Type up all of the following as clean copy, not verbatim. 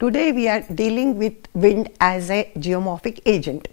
Today we are dealing with wind as a geomorphic agent.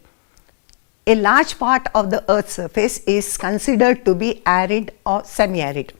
A large part of the Earth's surface is considered to be arid or semi-arid.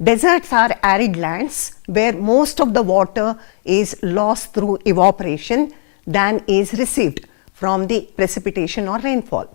Deserts are arid lands where most of the water is lost through evaporation than is received from the precipitation or rainfall.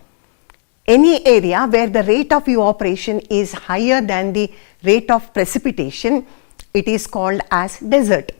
Any area where the rate of evaporation is higher than the rate of precipitation, it is called as desert.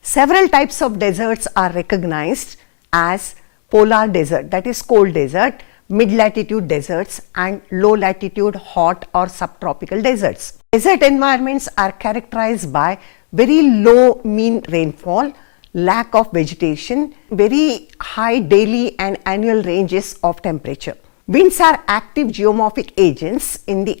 Several types of deserts are recognized as polar desert, that is cold desert, mid-latitude deserts and low-latitude hot or subtropical deserts. Desert environments are characterized by very low mean rainfall, lack of vegetation, very high daily and annual ranges of temperature. Winds are active geomorphic agents in the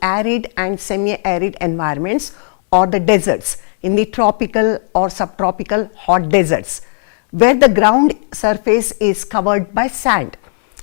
arid and semi-arid environments or the deserts, in the tropical or subtropical hot deserts, where the ground surface is covered by sand,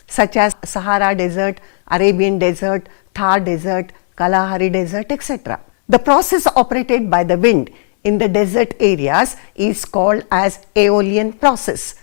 such as Sahara Desert, Arabian Desert, Thar Desert, Kalahari Desert, etc. The process operated by the wind in the desert areas is called as Aeolian process,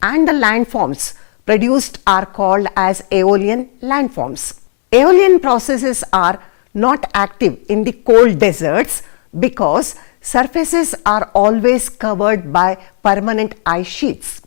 and the landforms produced are called as Aeolian landforms. Aeolian processes are not active in the cold deserts because surfaces are always covered by permanent ice sheets.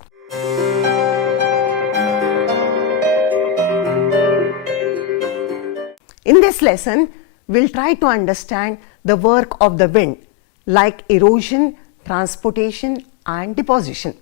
In this lesson, we'll try to understand the work of the wind like erosion, transportation and deposition.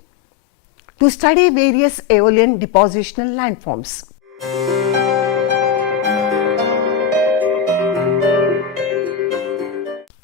To study various Aeolian depositional landforms.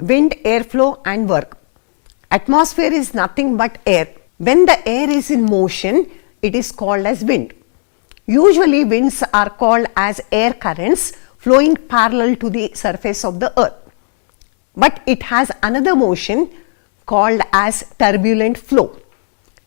Wind, airflow and work. Atmosphere is nothing but air. When the air is in motion, it is called as wind. Usually winds are called as air currents flowing parallel to the surface of the earth. But it has another motion called as turbulent flow.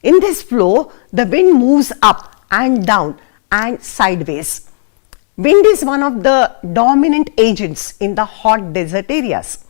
In this flow, the wind moves up and down and sideways. Wind is one of the dominant agents in the hot desert areas.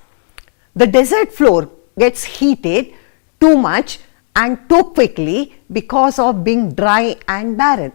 The desert floor gets heated too much and too quickly because of being dry and barren.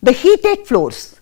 The heated floors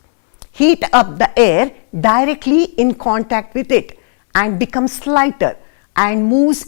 heat up the air directly in contact with it and becomes lighter and moves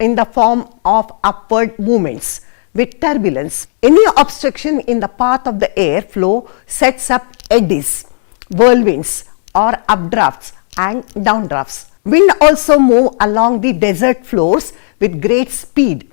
in the form of upward movements with turbulence. Any obstruction in the path of the air flow sets up eddies, whirlwinds or updrafts and downdrafts. Wind also move along the desert floors with great speed,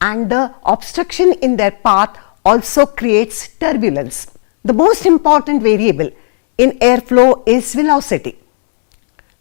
and the obstruction in their path also creates turbulence. The most important variable in airflow is velocity.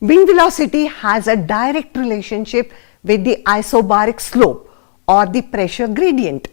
Wind velocity has a direct relationship with the isobaric slope or the pressure gradient.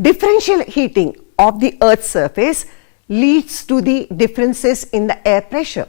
Differential heating of the Earth's surface leads to the differences in the air pressure.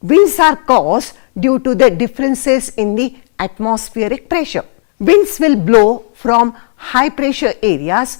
Winds are caused due to the differences in the atmospheric pressure. Winds will blow from high pressure areas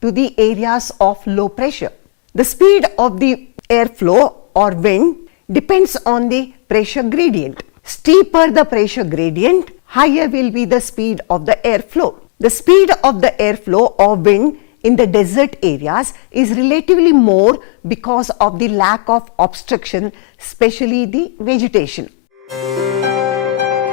to the areas of low pressure. The speed of the airflow or wind depends on the pressure gradient. Steeper the pressure gradient, higher will be the speed of the airflow. The speed of the airflow or wind in the desert areas is relatively more because of the lack of obstruction, especially the vegetation.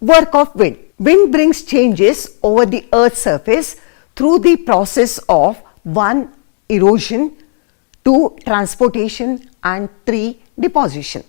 Work of wind. Wind brings changes over the Earth's surface through the process of 1. Erosion, 2. Transportation and 3. Deposition.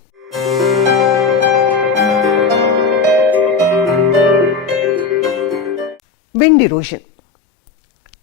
Wind erosion.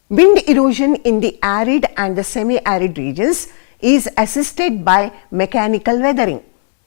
Wind erosion in the arid and the semi-arid regions is assisted by mechanical weathering.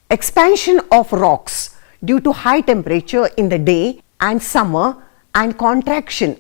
Expansion of rocks due to high temperature in the day and summer and contraction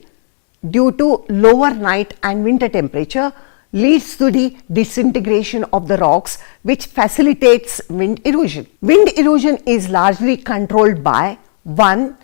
due to lower night and winter temperature leads to the disintegration of the rocks, which facilitates wind erosion. Wind erosion is largely controlled by 1.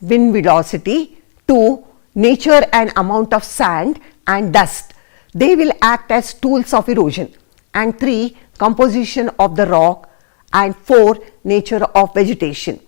Wind velocity, 2. Nature and amount of sand and dust. They will act as tools of erosion. And 3. Composition of the rock. And 4. Nature of vegetation.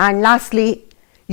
And lastly,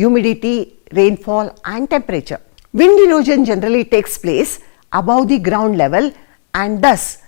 humidity, rainfall and temperature. Wind erosion generally takes place above the ground level, and thus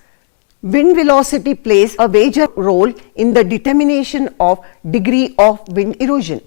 wind velocity plays a major role in the determination of degree of wind erosion.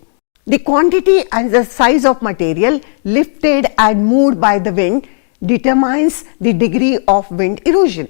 The quantity and the size of material lifted and moved by the wind determines the degree of wind erosion.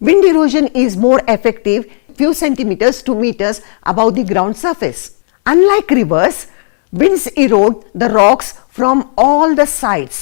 Wind erosion is more effective few centimeters to meters above the ground surface. Unlike rivers, winds erode the rocks from all the sides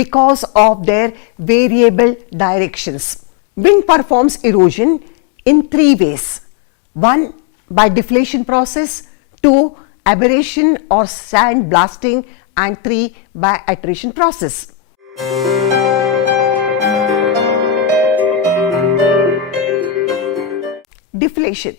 because of their variable directions. Wind performs erosion in three ways. 1. By deflation process, 2. Aberration or sand blasting, and 3. By attrition process. Deflation.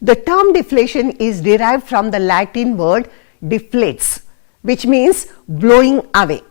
The term deflation is derived from the Latin word deflates, which means blowing away.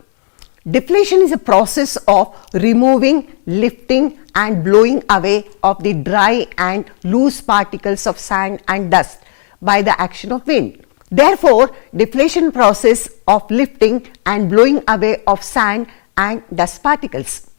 Deflation is a process of removing, lifting and blowing away of the dry and loose particles of sand and dust by the action of wind. Therefore, deflation process of lifting and blowing away of sand and dust particles.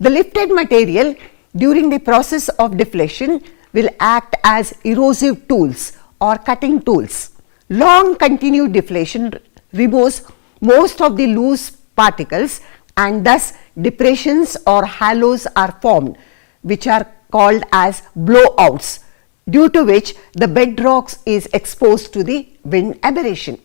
The lifted material during the process of deflation will act as erosive tools or cutting tools. Long continued deflation removes most of the loose particles, and thus depressions or hollows are formed, which are called as blowouts, due to which the bedrock is exposed to the wind aberration.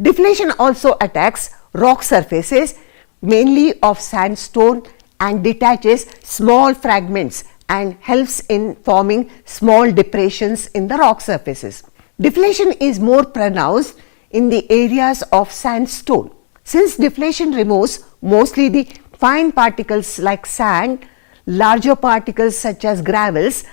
Deflation also attacks rock surfaces, mainly of sandstone, and detaches small fragments and helps in forming small depressions in the rock surfaces. Deflation is more pronounced in the areas of sandstone. Since deflation removes mostly the fine particles like sand, larger particles such as gravels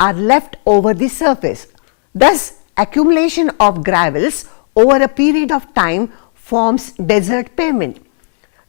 are left over the surface. Thus, accumulation of gravels over a period of time forms desert pavement,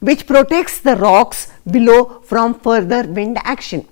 which protects the rocks below from further wind action.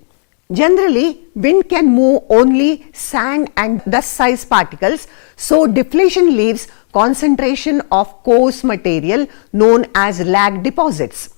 Generally, wind can move only sand and dust sized particles, so deflation leaves concentration of coarse material known as lag deposits.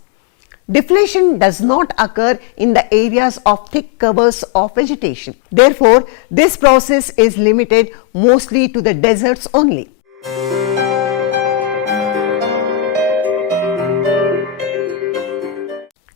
Deflation does not occur in the areas of thick covers of vegetation. Therefore, this process is limited mostly to the deserts only.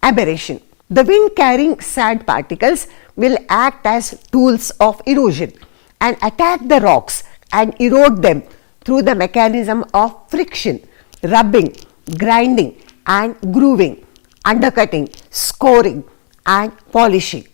Aberration. The wind carrying sand particles will act as tools of erosion and attack the rocks and erode them through the mechanism of friction, rubbing, grinding and grooving, undercutting, scoring and polishing.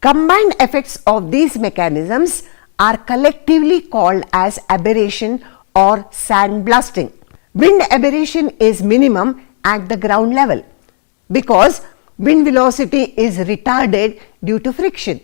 Combined effects of these mechanisms are collectively called as aberration or sandblasting. Wind aberration is minimum at the ground level because wind velocity is retarded due to friction.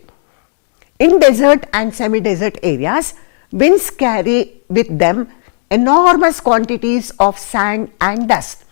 In desert and semi-desert areas, winds carry with them enormous quantities of sand and dust,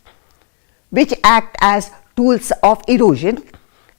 which act as tools of erosion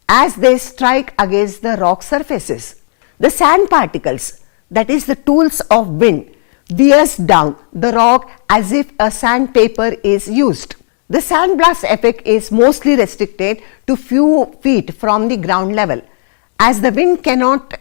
as they strike against the rock surfaces. The sand particles, that is the tools of wind, wears down the rock as if a sandpaper is used. The sandblast effect is mostly restricted to few feet from the ground level, as the wind cannot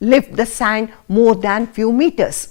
lift the sand more than few meters.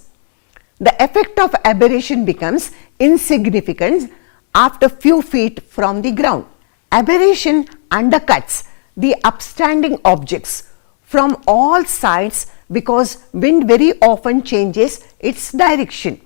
The effect of aberration becomes insignificant after few feet from the ground. Aberration undercuts the upstanding objects from all sides because wind very often changes its direction.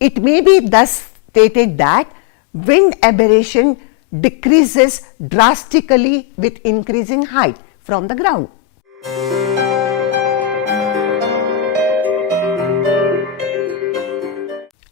It may be thus stated that wind aberration decreases drastically with increasing height from the ground.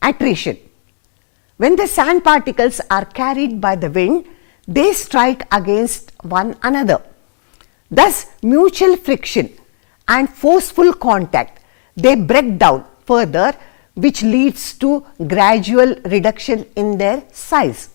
Attrition. When the sand particles are carried by the wind, they strike against one another. Thus, mutual friction and forceful contact, they break down further, which leads to gradual reduction in their size,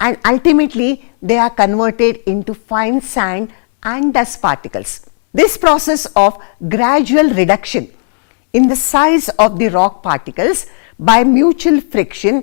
and ultimately they are converted into fine sand and dust particles. This process of gradual reduction in the size of the rock particles by mutual friction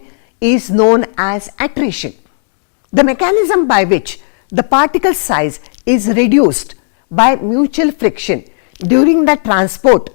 is known as attrition. The mechanism by which the particle size is reduced by mutual friction during the transport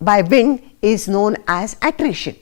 by wind is known as attrition.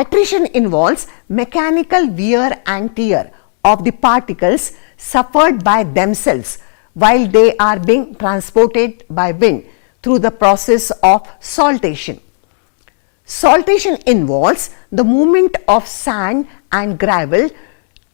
Attrition involves mechanical wear and tear of the particles suffered by themselves while they are being transported by wind through the process of saltation. Saltation involves the movement of sand and gravel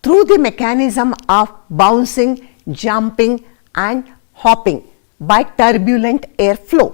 through the mechanism of bouncing, jumping and hopping by turbulent air flow.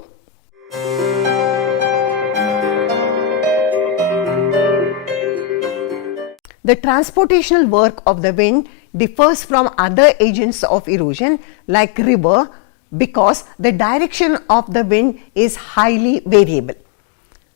The transportational work of the wind differs from other agents of erosion like river because the direction of the wind is highly variable.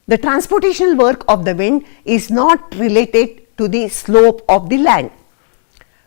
The transportational work of the wind is not related to the slope of the land.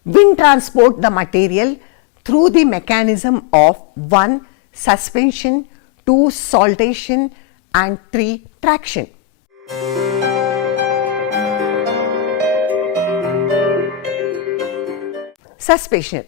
Wind transport the material through the mechanism of 1. Suspension, 2. Saltation and 3. Traction. Suspension.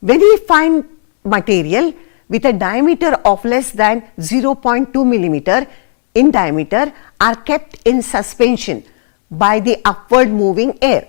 When we find material with a diameter of less than 0.2 millimeter in diameter are kept in suspension by the upward moving air.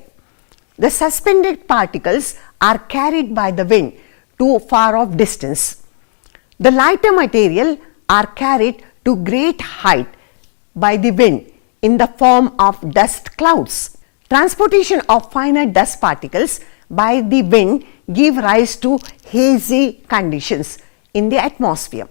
The suspended particles are carried by the wind to far off distance. The lighter material are carried to great height by the wind in the form of dust clouds. Transportation of finer dust particles by the wind give rise to hazy conditions in the atmosphere.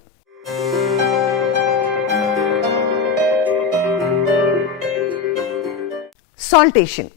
Saltation.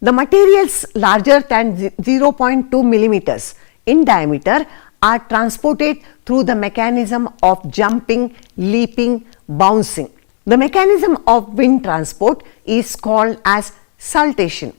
The materials larger than 0.2 millimeters in diameter are transported through the mechanism of jumping, leaping, bouncing. The mechanism of wind transport is called as saltation.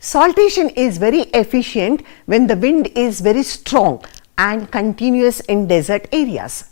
Saltation is very efficient when the wind is very strong and continuous in desert areas.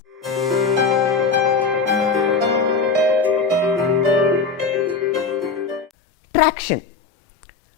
Traction.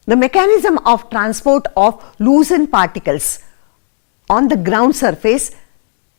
The mechanism of transport of loosened particles on the ground surface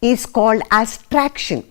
is called as traction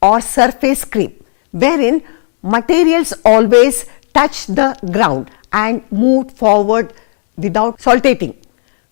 or surface creep, wherein materials always touch the ground and move forward without saltating.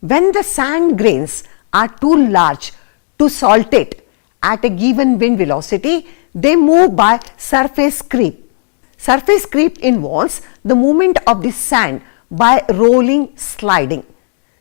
When the sand grains are too large to saltate at a given wind velocity, they move by surface creep. Surface creep involves the movement of the sand by rolling, sliding.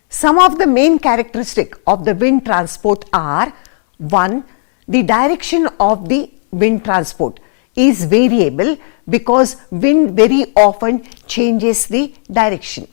Some of the main characteristics of the wind transport are: 1. The direction of the wind transport is variable because wind very often changes the direction.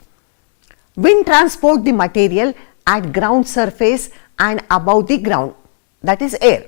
Wind transport the material at ground surface and above the ground, that is air.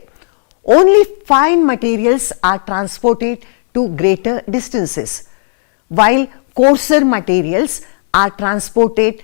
Only fine materials are transported to greater distances, while coarser materials are transported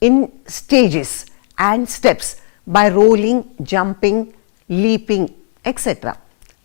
in stages and steps by rolling, jumping, leaping, etc.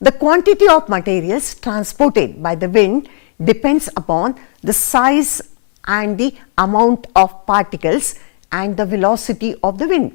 The quantity of materials transported by the wind depends upon the size and the amount of particles and the velocity of the wind.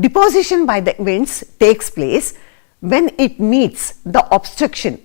Deposition by the winds takes place when it meets the obstruction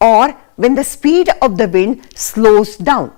or when the speed of the wind slows down.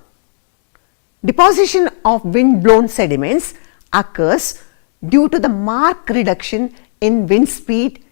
Deposition of wind-blown sediments occurs due to the marked reduction in wind speed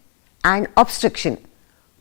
and obstruction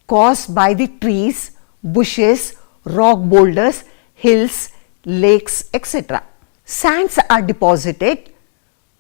caused by the trees, bushes, rock boulders, hills, lakes, etc. Sands are deposited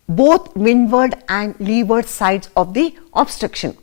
both windward and leeward sides of the obstruction.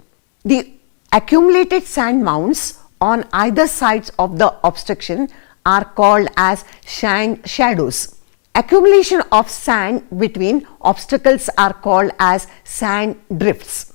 The accumulated sand mounds on either sides of the obstruction are called as sand shadows. Accumulation of sand between obstacles are called as sand drifts.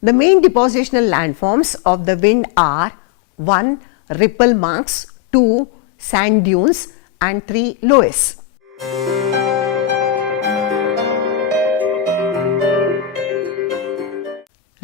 The main depositional landforms of the wind are: 1. Ripple marks, 2. Sand dunes and 3. Loess.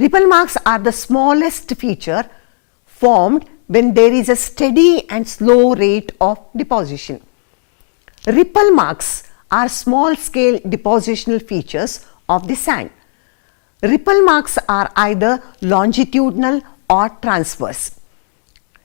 Ripple marks are the smallest feature formed when there is a steady and slow rate of deposition. Ripple marks are small scale depositional features of the sand. Ripple marks are either longitudinal or transverse.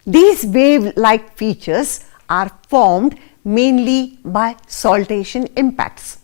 These wave-like features are formed mainly by saltation impacts.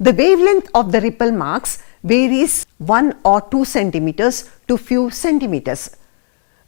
The wavelength of the ripple marks varies 1 or 2 centimeters to few centimeters.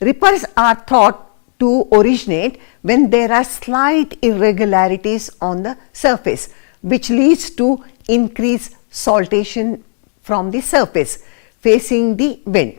Ripples are thought to originate when there are slight irregularities on the surface, which leads to increased saltation from the surface facing the wind.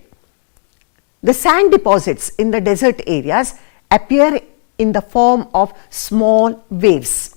The sand deposits in the desert areas appear in the form of small waves.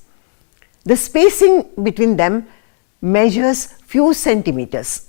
The spacing between them measures few centimeters.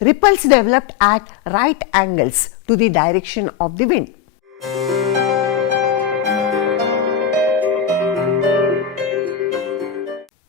Ripples developed at right angles to the direction of the wind.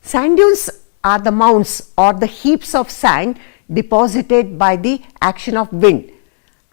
Sand dunes are the mounds or the heaps of sand deposited by the action of wind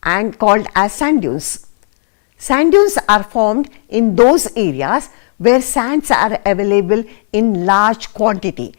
and called as sand dunes. Sand dunes are formed in those areas where sands are available in large quantity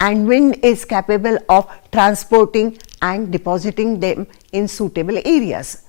and wind is capable of transporting and depositing them in suitable areas.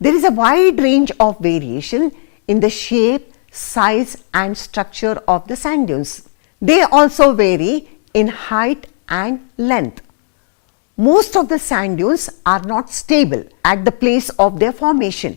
There is a wide range of variation in the shape, size and structure of the sand dunes. They also vary in height and length. Most of the sand dunes are not stable at the place of their formation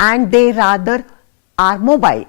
and they rather are mobile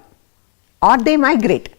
or they migrate.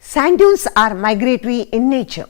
Sand dunes are migratory in nature.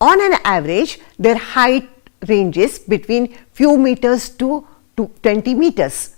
On an average, their height ranges between few meters to 20 meters.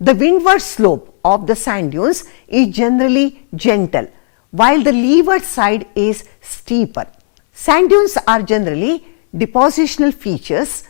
The windward slope of the sand dunes is generally gentle, while the leeward side is steeper. Sand dunes are generally depositional features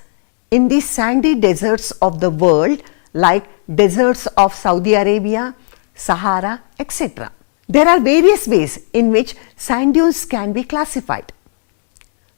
in the sandy deserts of the world like deserts of Saudi Arabia, Sahara, etc. There are various ways in which sand dunes can be classified.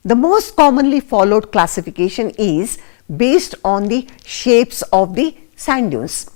The most commonly followed classification is based on the shapes of the sand dunes.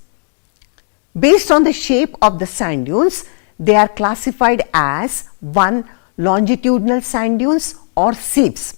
Based on the shape of the sand dunes, they are classified as 1. Longitudinal sand dunes or seeps,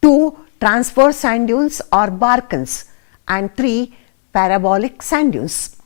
2. Transverse sand dunes or barkans, and 3. Parabolic sand dunes.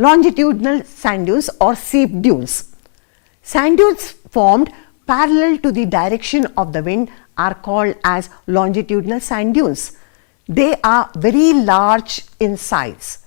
Longitudinal sand dunes or seep dunes. Sand dunes formed parallel to the direction of the wind are called as longitudinal sand dunes. They are very large in size.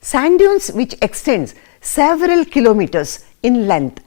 Sand dunes which extends several kilometers in length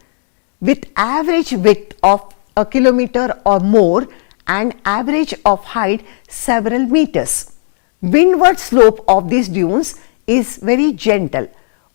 with average width of a kilometer or more and average of height several meters. Windward slope of these dunes is very gentle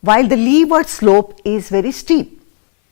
while the leeward slope is very steep.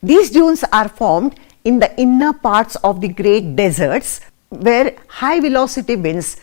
These dunes are formed in the inner parts of the great deserts where high velocity winds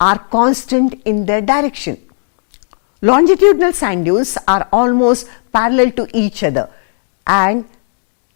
are constant in their direction. Longitudinal sand dunes are almost parallel to each other and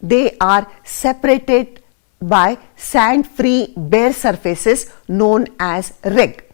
they are separated by sand-free bare surfaces known as reg.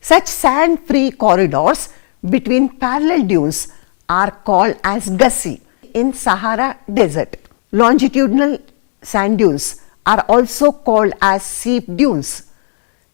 Such sand-free corridors between parallel dunes are called as gussie in Sahara Desert. Longitudinal sand dunes are also called as seep dunes.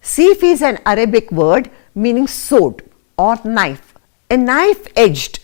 Seep is an Arabic word meaning sword or knife. A knife-edged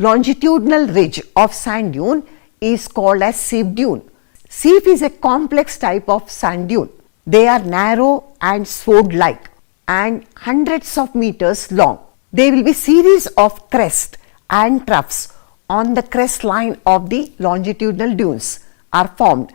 longitudinal ridge of sand dune is called as seep dune. Seep is a complex type of sand dune. They are narrow and sword-like and hundreds of meters long. There will be series of crests and troughs on the crest line of the longitudinal dunes are formed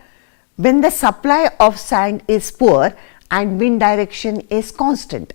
when the supply of sand is poor and wind direction is constant.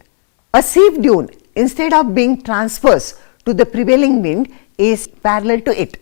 A seep dune, instead of being transverse to the prevailing wind, is parallel to it.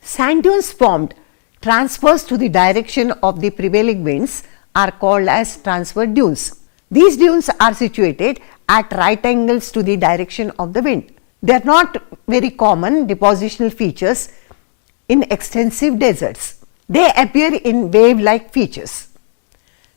Sand dunes formed transverse to the direction of the prevailing winds are called as transverse dunes. These dunes are situated at right angles to the direction of the wind. They are not very common depositional features in extensive deserts. They appear in wave-like features.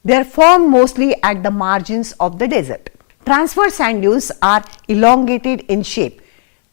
They are formed mostly at the margins of the desert. Transverse sand dunes are elongated in shape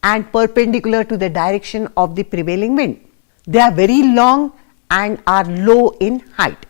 and perpendicular to the direction of the prevailing wind. They are very long and are low in height.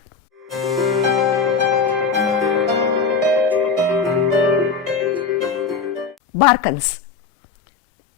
Barkans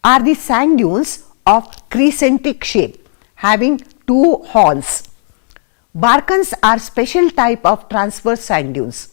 are the sand dunes of crescentic shape having two horns. Barkans are special type of transverse sand dunes.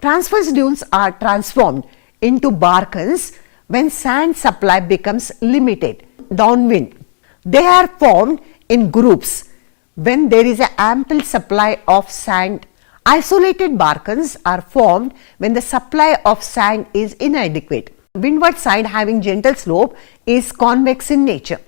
Transverse dunes are transformed into barkans when sand supply becomes limited downwind. They are formed in groups when there is an ample supply of sand. Isolated barkans are formed when the supply of sand is inadequate. Windward side having gentle slope is convex in nature,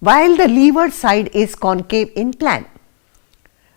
while the leeward side is concave in plan.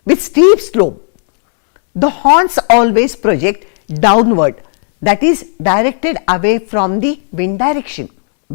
With steep slope, the horns always project downward, that is directed away from the wind direction.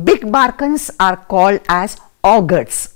Big barkans are called as augurs.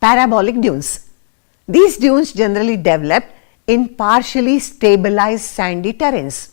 Parabolic dunes. These dunes generally develop in partially stabilized sandy terrains.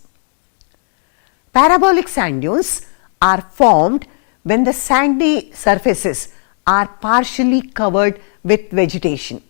Parabolic sand dunes are formed when the sandy surfaces are partially covered with vegetation.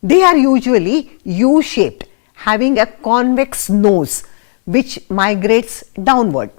They are usually U-shaped, having a convex nose which migrates downward.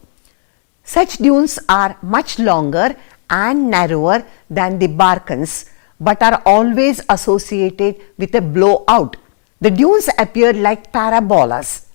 Such dunes are much longer and narrower than the barkans, but are always associated with a blowout. The dunes appear like parabolas.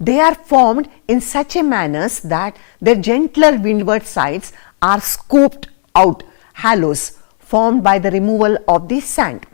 They are formed in such a manner that their gentler windward sides are scooped out hollows formed by the removal of the sand.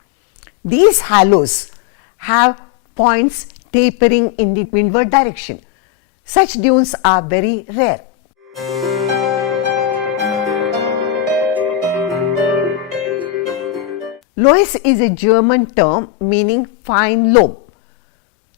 These hollows have points tapering in the windward direction. Such dunes are very rare. Loess is a German term meaning fine loam.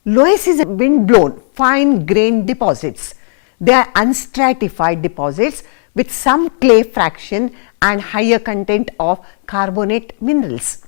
Loess is wind-blown, fine-grained deposits. They are unstratified deposits with some clay fraction and higher content of carbonate minerals.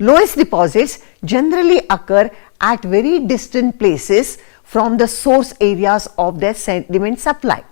Loess deposits generally occur at very distant places from the source areas of their sediment supply.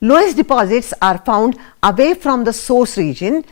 Loess deposits are found away from the source region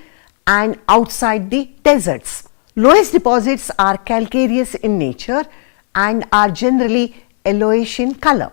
and outside the deserts. Loess deposits are calcareous in nature and are generally yellowish in color.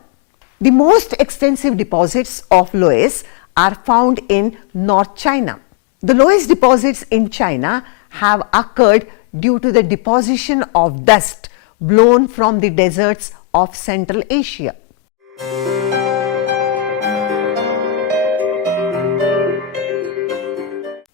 The most extensive deposits of loess are found in North China. The loess deposits in China have occurred due to the deposition of dust blown from the deserts of Central Asia.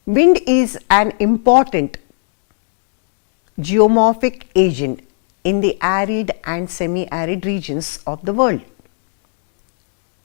Wind is an important geomorphic agent in the arid and semi-arid regions of the world.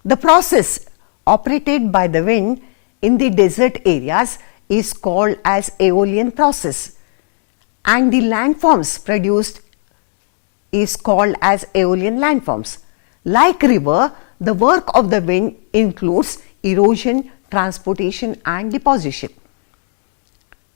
The process operated by the wind in the desert areas is called as Aeolian process, and the landforms produced is called as Aeolian landforms. Like river, the work of the wind includes erosion, transportation and deposition.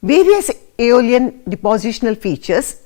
Various Aeolian depositional features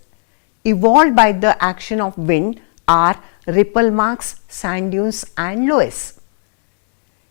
evolved by the action of wind are ripple marks, sand dunes and loess.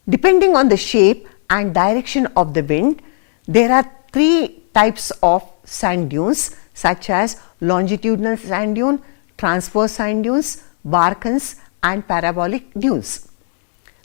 Depending on the shape and direction of the wind, there are three types of sand dunes such as longitudinal sand dune, transverse sand dunes, barkans and parabolic dunes.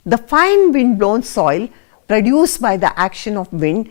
The fine wind-blown soil produced by the action of wind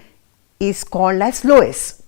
is called as loess.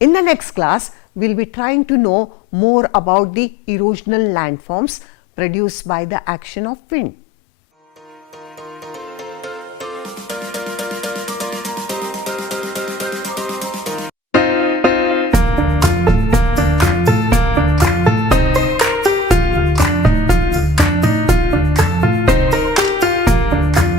In the next class, we will be trying to know more about the erosional landforms produced by the action of wind.